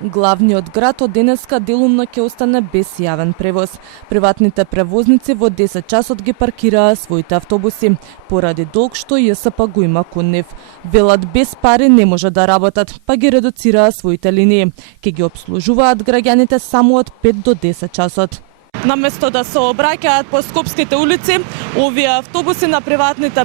Главниот град од денеска делумно ќе остане без јавен превоз. Приватните превозници во 10 часот ги паркираа своите автобуси, поради долг што ЈСП го има кон нив. Велат без пари не може да работат, па ги редуцираа своите линии. Ке ги обслужуваат граѓаните само од 5 до 10 часот. Наместо да се обраќаат по скопските улици, овие автобуси на приватните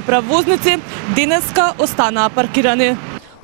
превозници денеска останаа паркирани.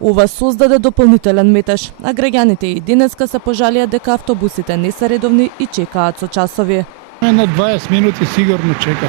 Ова создаде дополнителен метеж, а граѓаните и денеска се пожалија дека автобусите не се редовни и чекаат со часови. На 20 минути сигурно чека.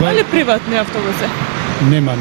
Има ли приватни автобуси? Нема.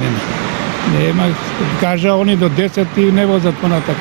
Кажа они до 10 и не возат понатак.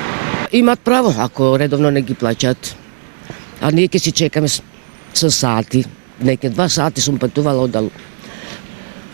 Имат право ако редовно не ги плаќаат. А ние ќе си чекаме со сати. Неќе 2 сати сум патувала од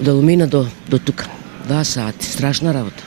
Далумина до тука. 2 сати, страшна работа.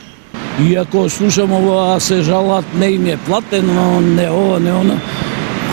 Иако слушам ова, се жалат, не им е платено, не ова, не она,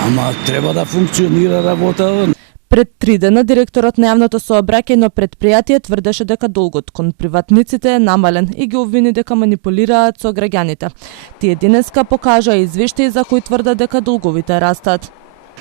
ама треба да функционира работа. Пред 3 дена директорот на јавното сообраќајно предпријатие тврдеше дека долгот кон приватниците е намален и ги обвини дека манипулираат со граѓаните. Тие денеска покажаа извештаи за кои тврдат дека долговите растат.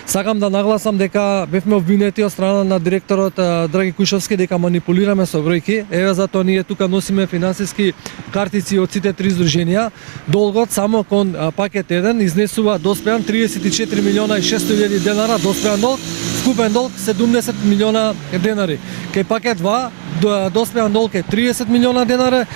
Сакам да нагласам дека бевме обвинети од страна на директорот Драги Кушовски дека манипулираме со бројки. Еве затоа ние тука носиме финансиски картици од сите 3 здруженија. Долгот само кон пакет 1 изнесува доспеан 34 милиона и 600 илјади денара, доспеан долг, вкупен долг 70 милиона денари. Кај пакет 2 доспеан долг е 30 милиона денари,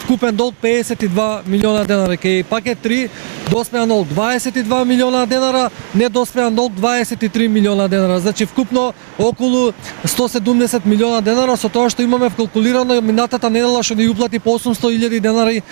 вкупен долг 52 милиона денари. Кај пакет 3 доспеан долг 22 милиона денара, не доспеан долг 23 милиона денара. Значи вкупно околу 170 милиона денара со тоа што имаме вкалкулирано минатата недела што ни уплати по 800.000 денари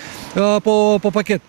по пакет.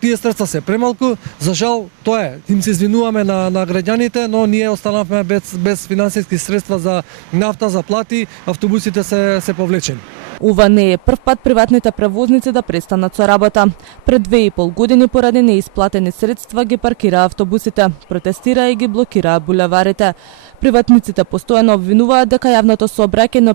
Тие средства се премалку, за жал тоа е. Им се извинуваме на граѓаните, но ние останавме без финансиски средства за нафта, за плати, автобусите се повлечени. Ова не е прв пат приватните превозници да престанат со работа. Пред 2,5 години поради неисплатени средства ги паркираа автобусите, протестираа и ги блокираа булеварите. Приватниците постојано обвинуваат дека јавното сообраќајно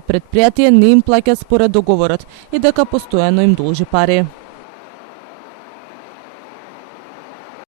предпријатие не им плаќа според договорот и дека постојано им должи пари.